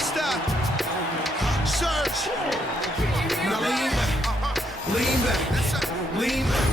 Don't stop. Surge. Now lean back. Lean back. Lean back.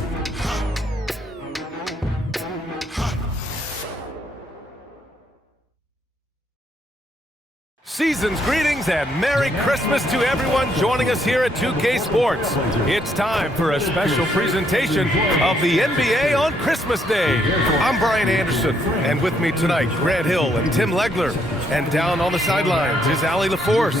Season's greetings and Merry Christmas to everyone joining us here at 2K Sports. It's time for a special presentation of the NBA on Christmas Day. I'm Brian Anderson, and with me tonight, Grant Hill and Tim Legler. And down on the sidelines is Allie LaForce.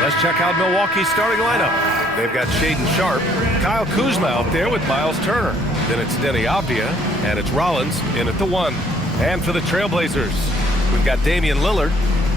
Let's check out Milwaukee's starting lineup. They've got Shaden Sharpe, Kyle Kuzma out there with Miles Turner. Then it's Deni Avdija, and it's Rollins in at the 1. And for the Trailblazers, we've got Damian Lillard,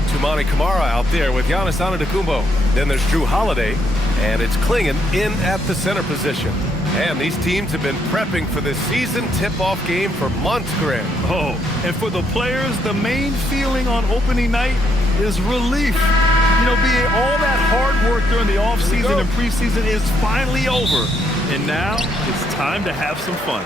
Thanasis out there with Giannis Antetokounmpo. Then there's Jrue Holiday, and it's Klingon in at the center position. And these teams have been prepping for this season tip-off game for months, Grant. Oh, and for the players, the main feeling on opening night is relief. You know, all that hard work during the offseason and preseason is finally over. And now it's time to have some fun.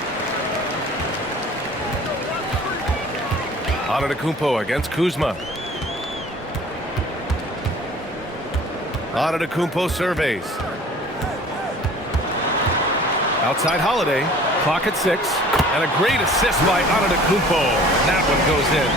Antetokounmpo against Kuzma. Antetokounmpo surveys. Outside Holiday. Clock at 6. And a great assist by Antetokounmpo. That one goes in.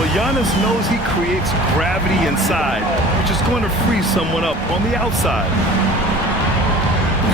Well, Giannis knows he creates gravity inside, which is going to free someone up on the outside.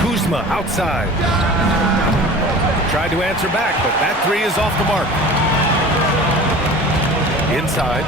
Kuzma outside. Tried to answer back, but that 3 is off the mark. Inside.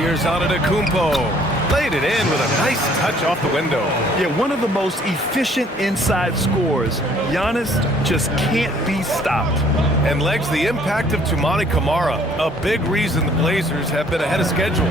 Here's Antetokounmpo. Laid it in with a nice touch off the window. Yeah, one of the most efficient inside scorers. Giannis just can't be stopped. And legs the impact of Thanasis, a big reason the Blazers have been ahead of schedule.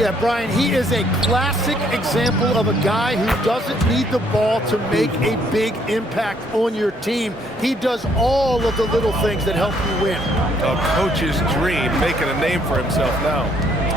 Yeah, Brian, he is a classic example of a guy who doesn't need the ball to make a big impact on your team. He does all of the little things that help you win. A coach's dream, making a name for himself now.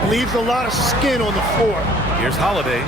Leaves a lot of skin on the floor. Here's Holiday.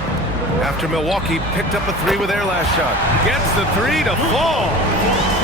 After Milwaukee picked up a 3 with their last shot. Gets the 3 to fall.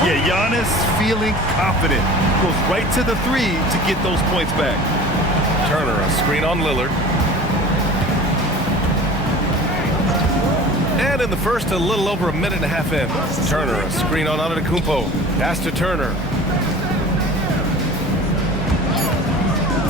Yeah, Giannis feeling confident. Goes right to the 3 to get those points back. Turner, a screen on Lillard. And in the first, a little over a minute and a half in. Turner, a screen on Antetokounmpo. Pass to Turner.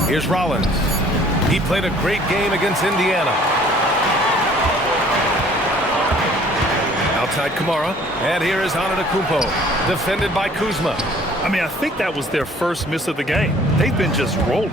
Here's Rollins. He played a great game against Indiana. Outside Kamara, and here is Antetokounmpo, defended by Kuzma. I mean, I think that was their first miss of the game. They've been just rolling.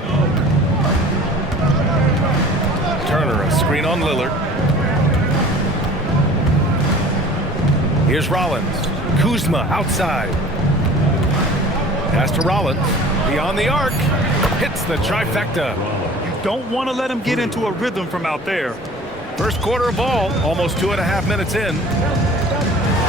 Turner, a screen on Lillard. Here's Rollins. Kuzma outside. Pass to Rollins. Beyond the arc. Hits the trifecta. Don't want to let him get into a rhythm from out there. First quarter of ball, almost 2.5 minutes in.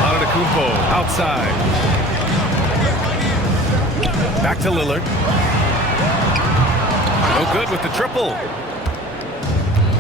Antetokounmpo outside. Back to Lillard. No good with the triple.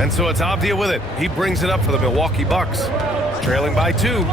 And so it's Avdija with it. He brings it up for the Milwaukee Bucks. Trailing by 2.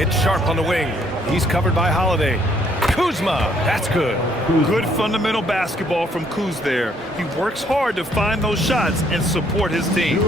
It's Sharpe on the wing. He's covered by Holiday. Kuzma, that's good. Good fundamental basketball from Kuz there. He works hard to find those shots and support his team.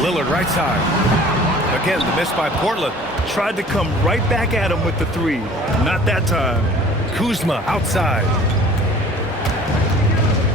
Lillard right side. Again, the miss by Portland. Tried to come right back at him with the 3. Not that time. Kuzma outside.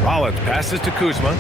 Rollins passes to Kuzma.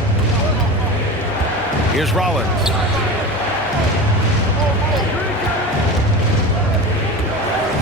Here's Rollins.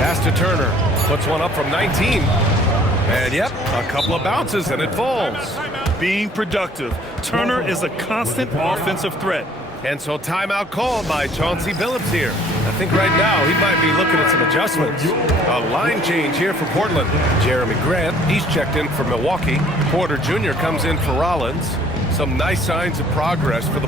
Pass to Turner. Puts one up from 19. And yep, a couple of bounces and it falls. Being productive. Turner is a constant offensive threat. And so timeout called by Chauncey Billups here. I think right now he might be looking at some adjustments. A line change here for Portland. Jeremy Grant, he's checked in for Milwaukee. Porter Jr. comes in for Rollins. Some nice signs of progress for the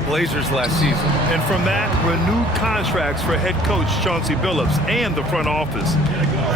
Blazers last season. And from that, renewed contracts for head coach Chauncey Billups and the front office.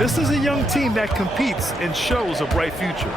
This is a young team that competes and shows a bright future.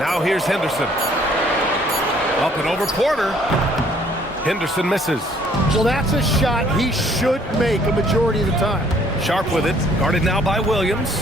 Now here's Henderson. Up and over Porter. Henderson misses. Well, that's a shot he should make a majority of the time. Sharpe with it, guarded now by Williams.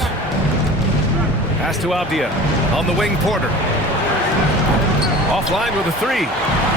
Pass to Avdija. On the wing, Porter. Offline with a three.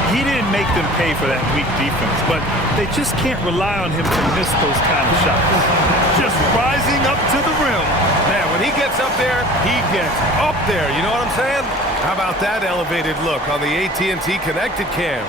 He didn't make them pay for that weak defense, but they just can't rely on him to miss those kind of shots. Just rising up to the rim. Man, when he gets up there, he gets up there. You know what I'm saying? How about that elevated look on the AT&T Connected Cam?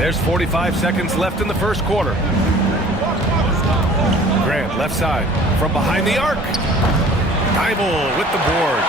There's 45 seconds left in the first quarter. Grant, left side, from behind the arc. Thibault with the board.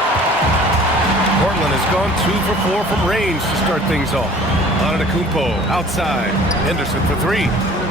Portland has gone 2 for 4 from range to start things off. Antetokounmpo outside. Henderson for 3.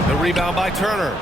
The rebound by Turner.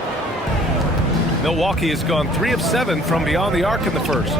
Milwaukee has gone 3 of 7 from beyond the arc in the first.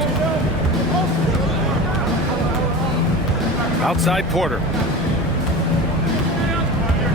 Outside Porter.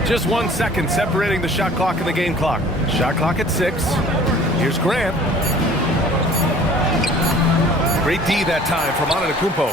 Just 1 second separating the shot clock and the game clock. Shot clock at 6. Here's Grant. Great D that time from Antetokounmpo.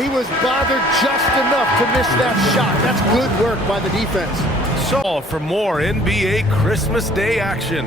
He was bothered just enough to miss that shot. That's good work by the defense. So for more NBA Christmas Day action.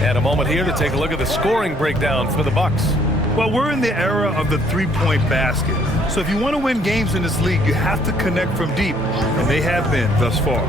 And a moment here to take a look at the scoring breakdown for the Bucks. Well, we're in the era of the three-point basket. So if you want to win games in this league, you have to connect from deep. And they have been thus far.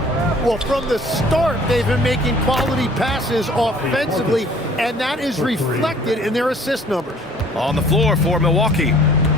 Well, from the start, they've been making quality passes offensively, and that is reflected in their assist numbers. On the floor for Milwaukee,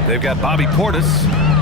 they've got Bobby Portis,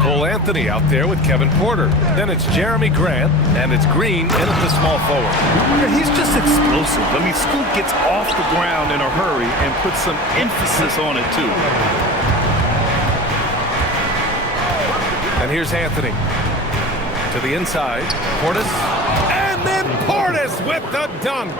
Cole Anthony out there with Kevin Porter. Then it's Jeremy Grant, and it's Green in at the small forward. Yeah, he's just explosive. I mean, Scoot gets off the ground in a hurry and puts some emphasis on it, too. And here's Anthony. To the inside, Portis, and then Portis with the dunk.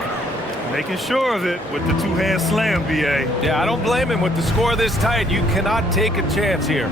Making sure of it with the two-hand slam, B.A. Yeah, I don't blame him with the score this tight. You cannot take a chance here.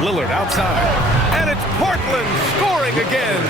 Lillard outside, and it's Portland scoring again.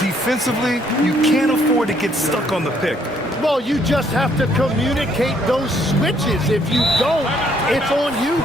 Defensively, you can't afford to get stuck on the pick. Well, you just have to communicate those switches. If you don't, it's on you.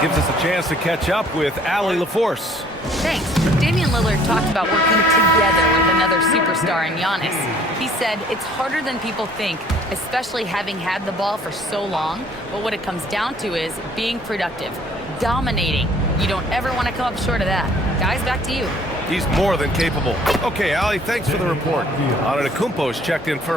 Gives us a chance to catch up with Allie LaForce. Thanks. Damian Lillard talked about working together with another superstar in Giannis. He said it's harder than people think, especially having had the ball for so long. But what it comes down to is being productive, dominating. You don't ever want to come up short of that. Guys, back to you. He's more than capable. Okay, Allie, thanks for the report. Antetokounmpo's checked in for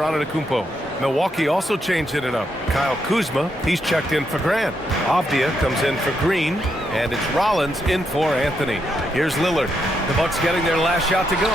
Antetokounmpo. Milwaukee also changed it up. Kyle Kuzma, he's checked in for Grant. Avdija comes in for Green, and it's Rollins in for Anthony. Here's Lillard. The Bucks getting their last shot to go.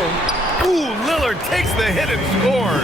Ooh, Lillard takes the hit and scores.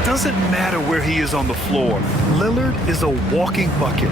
It doesn't matter where he is on the floor. Lillard is a walking bucket.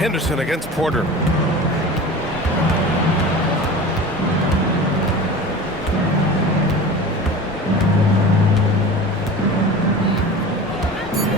Henderson against Porter.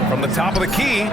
From the top of the key,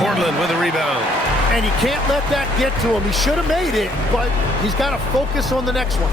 Portland with a rebound. And he can't let that get to him. He should have made it, but he's got to focus on the next one.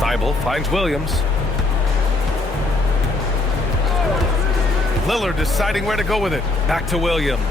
Thibault finds Williams. Lillard deciding where to go with it. Back to Williams.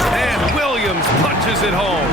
And Williams punches it home.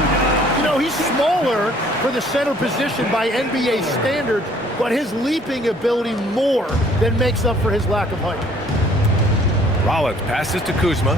You know, he's smaller for the center position by NBA standards, but his leaping ability more than makes up for his lack of height. Rollins passes to Kuzma.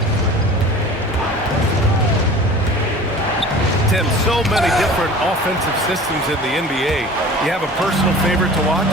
Tim, so many different offensive systems in the NBA. You have a personal favorite to watch?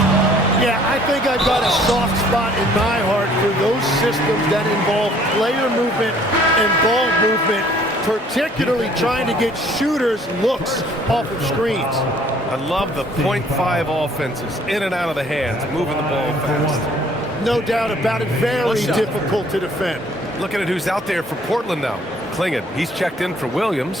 Yeah, I think I've got a soft spot in my heart for those systems that involve player movement and ball movement, particularly trying to get shooters looks off of screens. I love the .5 offenses, in and out of the hands, moving the ball fast. No doubt about it, very difficult to defend. Looking at who's out there for Portland now. Klingon, he's checked in for Williams.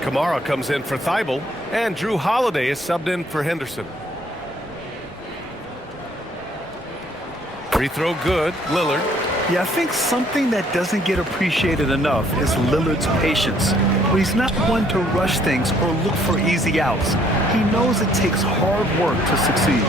Kamara comes in for Thibault, and Drew Holiday is subbed in for Henderson. Free throw good, Lillard. Yeah, I think something that doesn't get appreciated enough is Lillard's patience. But he's not one to rush things or look for easy outs. He knows it takes hard work to succeed.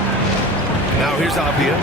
Now here's Avdija.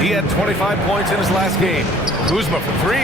He had 25 points in his last game. Kuzma for 3.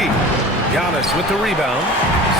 Giannis with the rebound.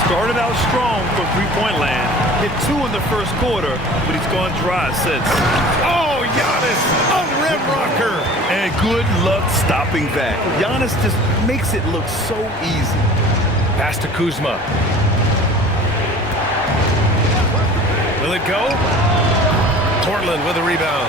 Started out strong from three-point land. Hit 2 in the first quarter, but he's gone dry since. Oh, Giannis, a rim rocker. And good luck stopping that. Giannis just makes it look so easy. Pass to Kuzma. Will it go? Portland with a rebound.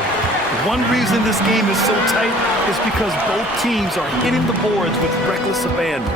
One reason this game is so tight is because both teams are hitting the boards with reckless abandon.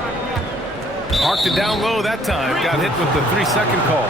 Marked it down low that time. Got hit with the 3-second call.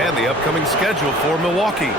And the upcoming schedule for Milwaukee.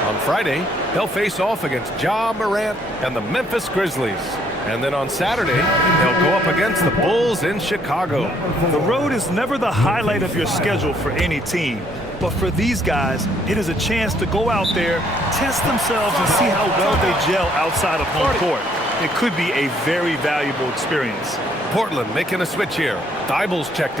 On Friday, they'll face off against Ja Morant and the Memphis Grizzlies. And then on Saturday, they'll go up against the Bulls in Chicago. The road is never the highlight of your schedule for any team. But for these guys, it is a chance to go out there, test themselves, and see how well they gel outside of home court. It could be a very valuable experience. Portland making a switch here. Thibault's checked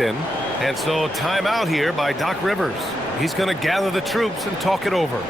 in. And so timeout here by Doc Rivers. He's going to gather the troops and talk it over.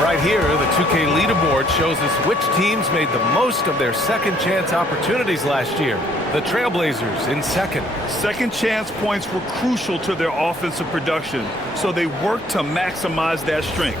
Right here, the 2K leaderboard shows us which teams made the most of their second chance opportunities last year. The Trailblazers in second. Second chance points were crucial to their offensive production, so they worked to maximize that strength.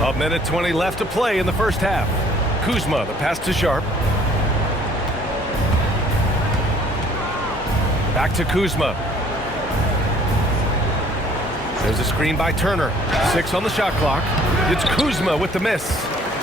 A minute 20 left to play in the first half. Kuzma, the pass to Sharpe. Back to Kuzma. There's a screen by Turner. 6 on the shot clock. It's Kuzma with the miss.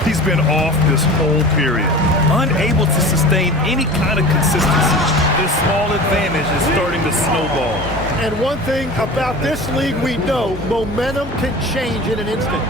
He's been off this whole period, unable to sustain any kind of consistency. This small advantage is starting to snowball. And one thing about this league we know, momentum can change in an instant.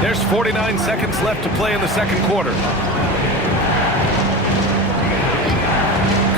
There's 49 seconds left to play in the second quarter.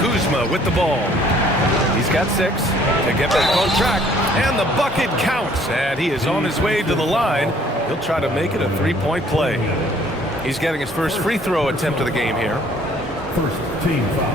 Kuzma with the ball. He's got 6 to get back on track. And the bucket counts. And he is on his way to the line. He'll try to make it a 3-point play. He's getting his first free throw attempt of the game here. First team foul.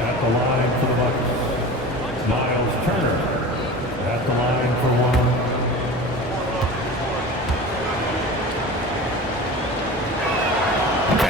At the line for the Bucks, Miles Turner. At the line for 1.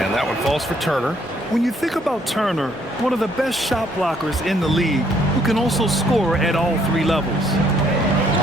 And that one falls for Turner. When you think about Turner, one of the best shot blockers in the league, who can also score at all 3 levels.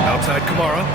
Outside Kamara.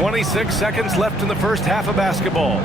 26 seconds left in the first half of basketball.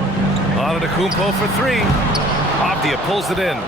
Antetokounmpo for 3. Avdija pulls it in.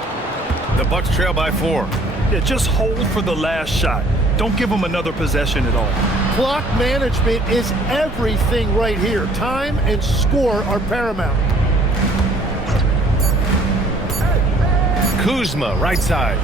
The Bucks trail by 4. Yeah, just hold for the last shot. Don't give them another possession at all. Clock management is everything right here. Time and score are paramount. Kuzma, right side.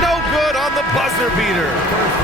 No good on the buzzer beater.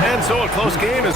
And so a close game is...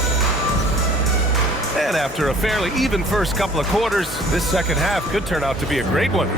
And after a fairly even first couple of quarters, this second half could turn out to be a great one.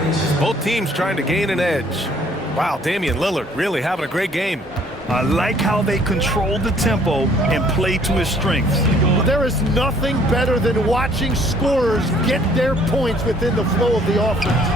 Both teams trying to gain an edge. Wow, Damian Lillard really having a great game. I like how they control the tempo and play to his strengths. There is nothing better than watching scorers get their points within the flow of the offense.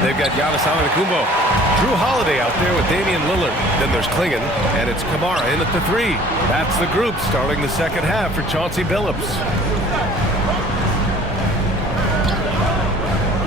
They've got Giannis Antetokounmpo. Drew Holiday out there with Damian Lillard. Then there's Klingon, and it's Kamara in at the 3. That's the group starting the second half for Chauncey Billups.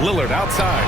Lillard outside.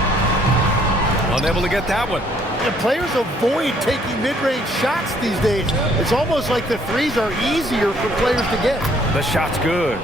Unable to get that one. And players avoid taking mid-range shots these days. It's almost like the 3s are easier for players to get. The shot's good.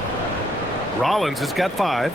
Rollins has got 5.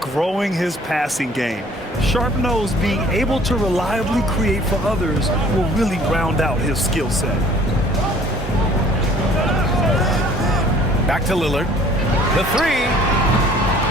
Growing his passing game. Sharpe knows being able to reliably create for others will really round out his skill set. Back to Lillard. The 3.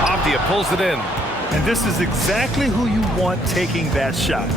Avdija pulls it in. And this is exactly who you want taking that shot.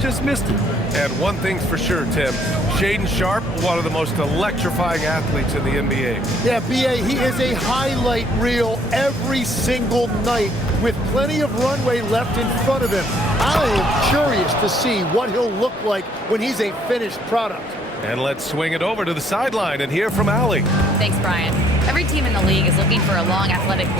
Just missed it. And one thing's for sure, Tim. Shaden Sharpe, one of the most electrifying athletes in the NBA. Yeah, B.A., he is a highlight reel every single night with plenty of runway left in front of him. I am curious to see what he'll look like when he's a finished product. And let's swing it over to the sideline and hear from Allie. Thanks, Brian. Every team in the league is looking for a long, athletic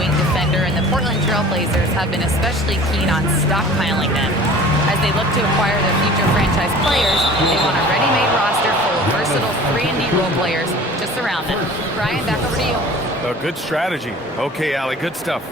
wing defender, and the Portland Trailblazers have been especially keen on stockpiling them. As they look to acquire their future franchise players, they want a ready-made roster little 3-and-D role players to surround them. Brian, back over to you. A good strategy. Okay, Allie, good stuff.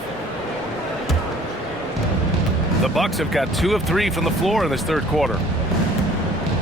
The Bucks have got 2 of 3 from the floor in this third quarter.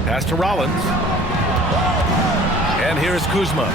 Pass to Rollins. And here's Kuzma.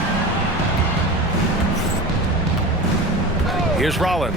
Here's Rollins.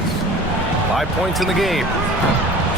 5 points in the game.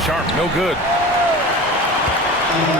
Sharpe, no good.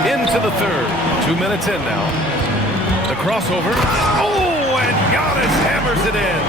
Into the third. 2 minutes in now. The crossover. Oh, and Giannis hammers it in.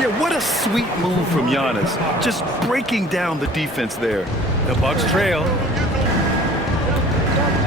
Yeah, what a sweet move from Giannis. Just breaking down the defense there. The Bucks trail.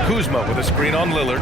Kuzma with a screen on Lillard.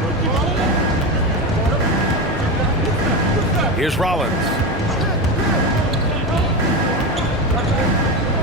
Here's Rollins.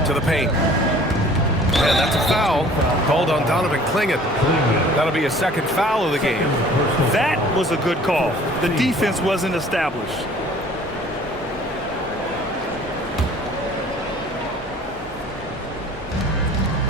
To the paint. And that's a foul called on Donovan Clingan. That'll be a second foul of the game. That was a good call. The defense wasn't established.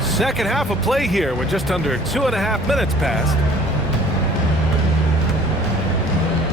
Second half of play here with just under 2.5 minutes passed.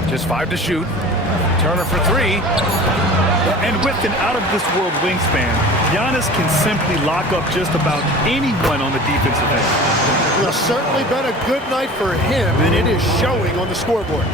Just 5 to shoot. Turner for 3. And with an out-of-this-world wingspan, Giannis can simply lock up just about anyone on the defensive end. Well, it's certainly been a good night for him, and it is showing on the scoreboard.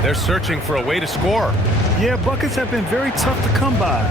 They're searching for a way to score. Yeah, buckets have been very tough to come by.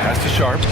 Pass to Sharpe. 2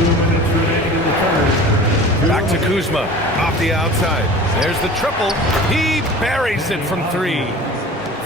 minutes remaining in the third. Back to Kuzma. Off the outside. There's the triple. He buries it from 3.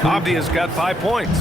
Avdija's got 5 points.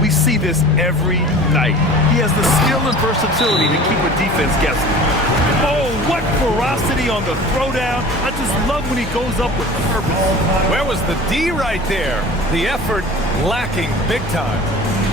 We see this every night. He has the skill and versatility to keep a defense guessing. Oh, what ferocity on the throwdown. I just love when he goes up with purpose. Where was the D right there? The effort lacking big time.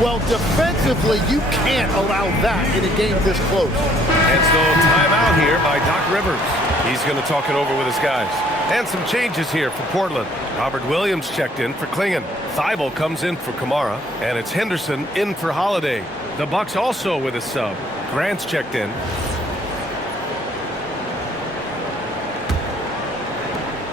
Well, defensively, you can't allow that in a game this close. And so timeout here by Doc Rivers. He's going to talk it over with his guys. And some changes here for Portland. Robert Williams checked in for Clingan. Thibault comes in for Kamara. And it's Henderson in for Holiday. The Bucks also with a sub. Grant's checked in.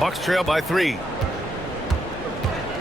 Bucks trail by 3.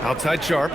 Outside Sharpe.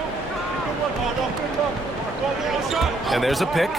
And there's a pick.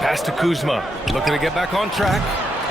Pass to Kuzma. Looking to get back on track.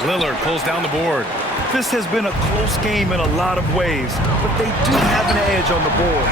Lillard pulls down the board. This has been a close game in a lot of ways, but they do have an edge on the board.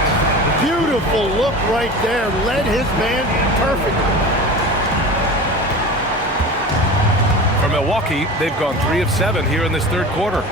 Beautiful look right there. Led his man perfectly. For Milwaukee, they've gone 3 of 7 here in this third quarter.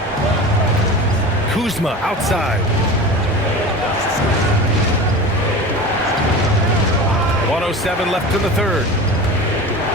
Kuzma outside. 1:07 left in the third.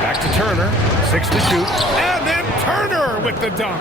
Back to Turner. 6 to shoot. And then Turner with the dunk.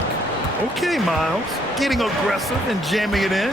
Okay, Miles. Getting aggressive and jamming it in.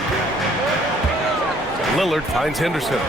Lillard finds Henderson.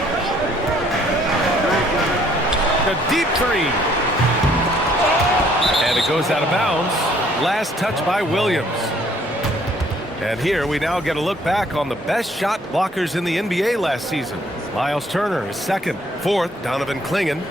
The deep 3. And it goes out of bounds. Last touch by Williams. And here we now get a look back on the best shot blockers in the NBA last season. Miles Turner is second. Fourth, Donovan Clingan.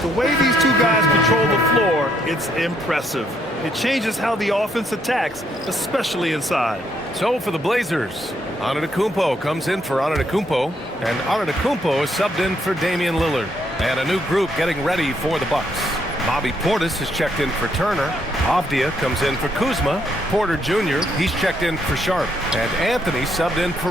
The way these two guys control the floor, it's impressive. It changes how the offense attacks, especially inside. So for the Blazers, Antetokounmpo comes in for Antetokounmpo, and Antetokounmpo is subbed in for Damian Lillard. And a new group getting ready for the Bucks. Bobby Portis is checked in for Turner. Avdija comes in for Kuzma. Porter Jr., he's checked in for Sharpe. And Anthony subbed in for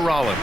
Rollins.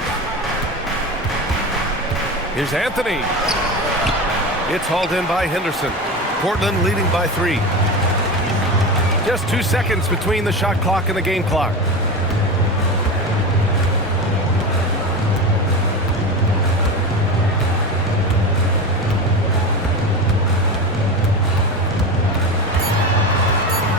Here's Anthony. It's hauled in by Henderson. Portland leading by 3. Just 2 seconds between the shot clock and the game clock.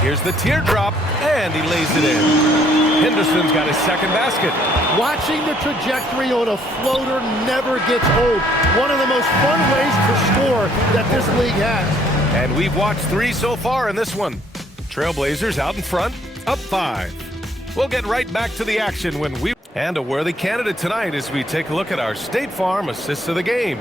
Here's the teardrop, and he lays it in. Henderson's got his second basket. Watching the trajectory on a floater never gets old. One of the most fun ways to score that this league has. And we've watched 3 so far in this one. Trailblazers out in front, up 5. We'll get right back to the action when we... And a worthy candidate tonight as we take a look at our State Farm Assists of the Game.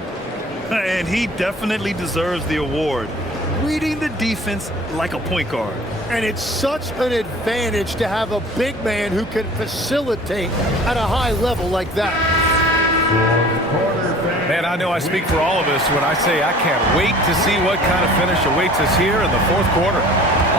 And he definitely deserves the award. Reading the defense like a point guard. And it's such an advantage to have a big man who can facilitate at a high level like that. Man, I know I speak for all of us when I say I can't wait to see what kind of finish awaits us here in the fourth quarter.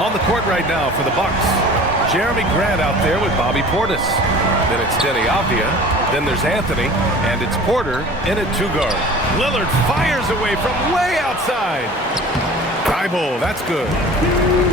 On the court right now for the Bucks, Jeremy Grant out there with Bobby Portis. Then it's Deni Avdija. Then there's Anthony, and it's Porter in at two guard. Lillard fires away from way outside. Thibault, that's good.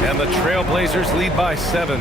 And the Trailblazers lead by 7.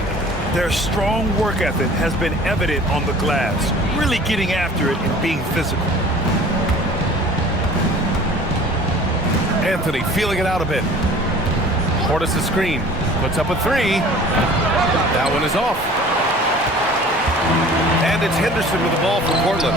Their strong work ethic has been evident on the glass, really getting after it and being physical. Anthony feeling it out a bit. Portis a screen, puts up a 3. That one is off. And it's Henderson with the ball for Portland.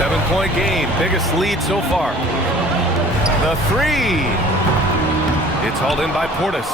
7-point game, biggest lead so far. The 3. It's hauled in by Portis.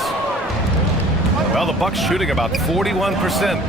Well, the Bucks shooting about 41%.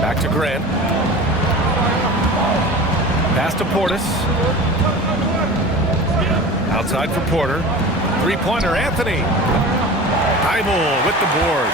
Back to Grant. Pass to Portis. Outside for Porter. Three-pointer, Anthony. Thibault with the board.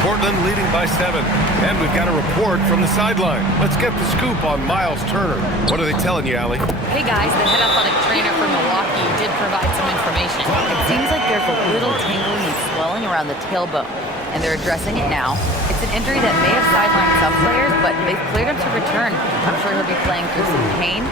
Portland leading by 7. And we've got a report from the sideline. Let's get the scoop on Miles Turner. What are they telling you, Allie? Hey guys, the head athletic trainer from Milwaukee did provide some information. It seems like there's a little tingling and swelling around the tailbone, and they're addressing it now. It's an injury that may have sidelined some players, but they've cleared him to return. I'm sure he'll be playing through some pain,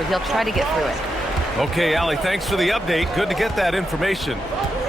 but he'll try to get through it. Okay, Allie, thanks for the update. Good to get that information.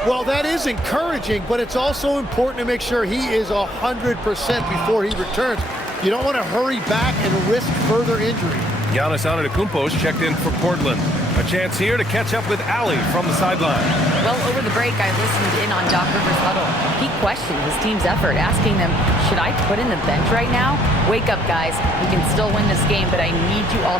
Well, that is encouraging, but it's also important to make sure he is 100% before he returns. You don't want to hurry back and risk further injury. Giannis Antetokounmpo checked in for Portland. A chance here to catch up with Allie from the sideline. Well, over the break, I listened in on Doc Rivers' huddle. He questioned his team's effort, asking them, should I put in the bench right now? Wake up, guys. We can still win this game, but I need you all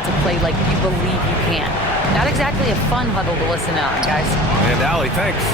to play like you believe you can. Not exactly a fun huddle to listen on, guys. And Allie, thanks.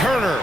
Turner.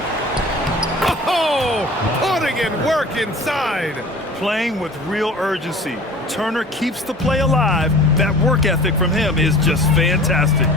Oh, putting in work inside. Playing with real urgency. Turner keeps the play alive. That work ethic from him is just fantastic.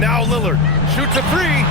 Now Lillard shoots a 3.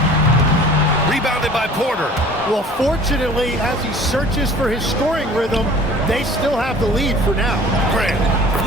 Rebounded by Porter. Well, fortunately, as he searches for his scoring rhythm, they still have the lead for now. Grant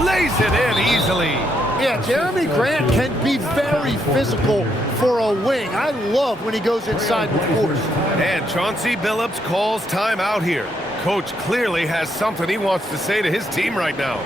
lays it in easily. Yeah, Jeremy Grant can be very physical for a wing. I love when he goes inside with force. And Chauncey Billups calls timeout here. Coach clearly has something he wants to say to his team right now.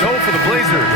So for the Blazers,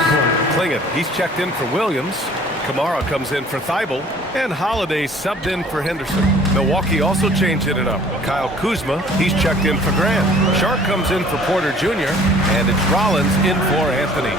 Klingett, he's checked in for Williams. Kamara comes in for Thibault, and Holiday subbed in for Henderson. Milwaukee also changing it up. Kyle Kuzma, he's checked in for Grant. Sharpe comes in for Porter Jr., and it's Rollins in for Anthony.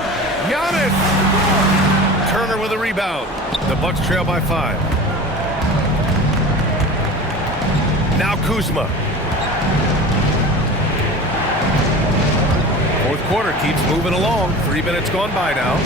Giannis! Turner with a rebound. The Bucks trail by 5. Now Kuzma. Fourth quarter keeps moving along. 3 minutes gone by now.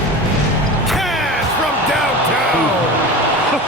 From downtown.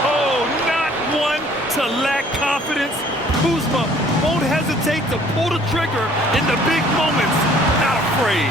Oh, not one to lack confidence. Kuzma won't hesitate to pull the trigger in the big moments. Not afraid.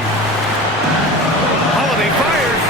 Holiday fires.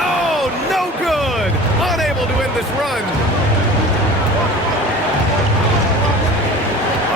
Oh, no good. Unable to end this run.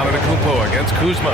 Antetokounmpo against Kuzma.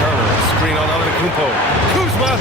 Turner, screen on Antetokounmpo. Kuzma,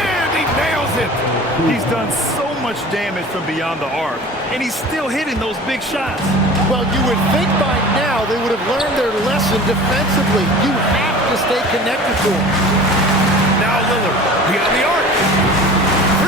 and he nails it. He's done so much damage from beyond the arc, and he's still hitting those big shots. Well, you would think by now they would have learned their lesson defensively. You have to stay connected to him. Now Lillard, beyond the arc.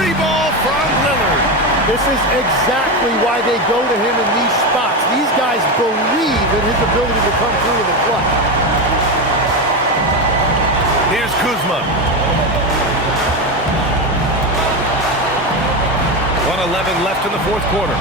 Free ball from Lillard. This is exactly why they go to him in these spots. These guys believe in his ability to come through in the clutch. Here's Kuzma. 1:11 left in the fourth quarter.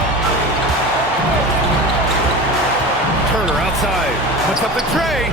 Turner outside, puts up the tray.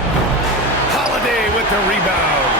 Holiday with the rebound.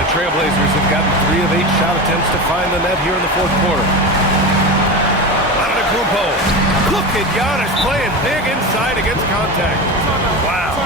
The Trailblazers have gotten 3 of 8 shot attempts to find the net here in the fourth quarter. Antetokounmpo. Look at Giannis playing big inside against contact. Wow,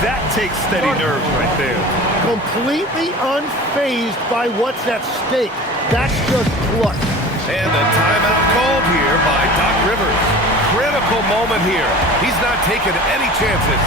that takes steady nerves right there. Completely unfazed by what's at stake. That's just clutch. And a timeout called here by Doc Rivers. Critical moment here. He's not taking any chances.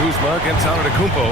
Kuzma against Antetokounmpo.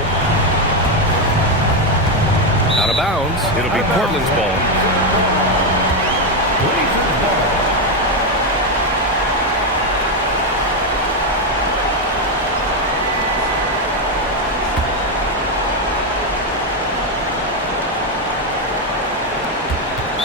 Out of bounds. It'll be Portland's ball.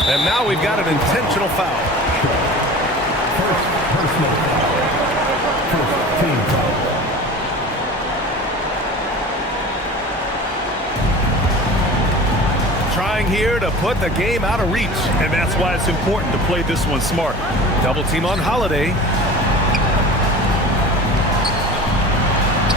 And now we've got an intentional foul. First personal foul. First team foul. Trying here to put the game out of reach. And that's why it's important to play this one smart. Double team on Holiday.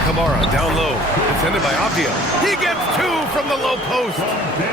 Kamara down low. Defended by Avdija. He gets two from the low post.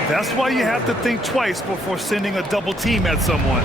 That's why you have to think twice before sending a double team at someone.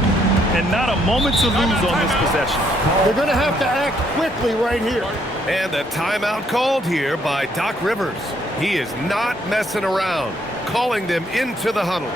And not a moment to lose on this possession. They're going to have to act quickly right here. And a timeout called here by Doc Rivers. He is not messing around, calling them into the huddle.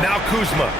Now Kuzma.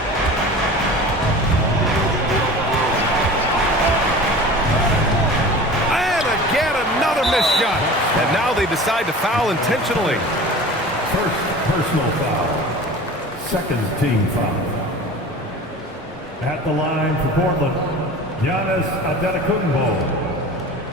And again, another missed shot. And now they decide to foul intentionally. First personal foul. Second team foul. At the line for Portland, Giannis Antetokounmpo.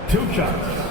2 shots.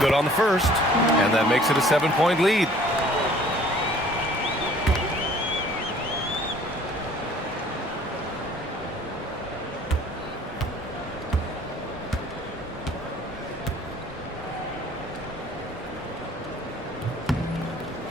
Good on the first, and that makes it a 7-point lead.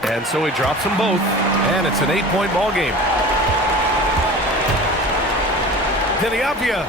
And so he drops them both, and it's an 8-point ball game. Deni Avdija.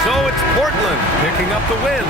So it's Portland picking up the win.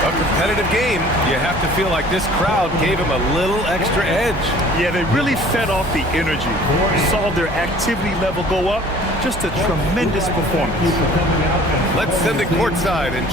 A competitive game. You have to feel like this crowd gave him a little extra edge. Yeah, they really fed off the energy. You saw their activity level go up. Just a tremendous performance. Let's send it courtside and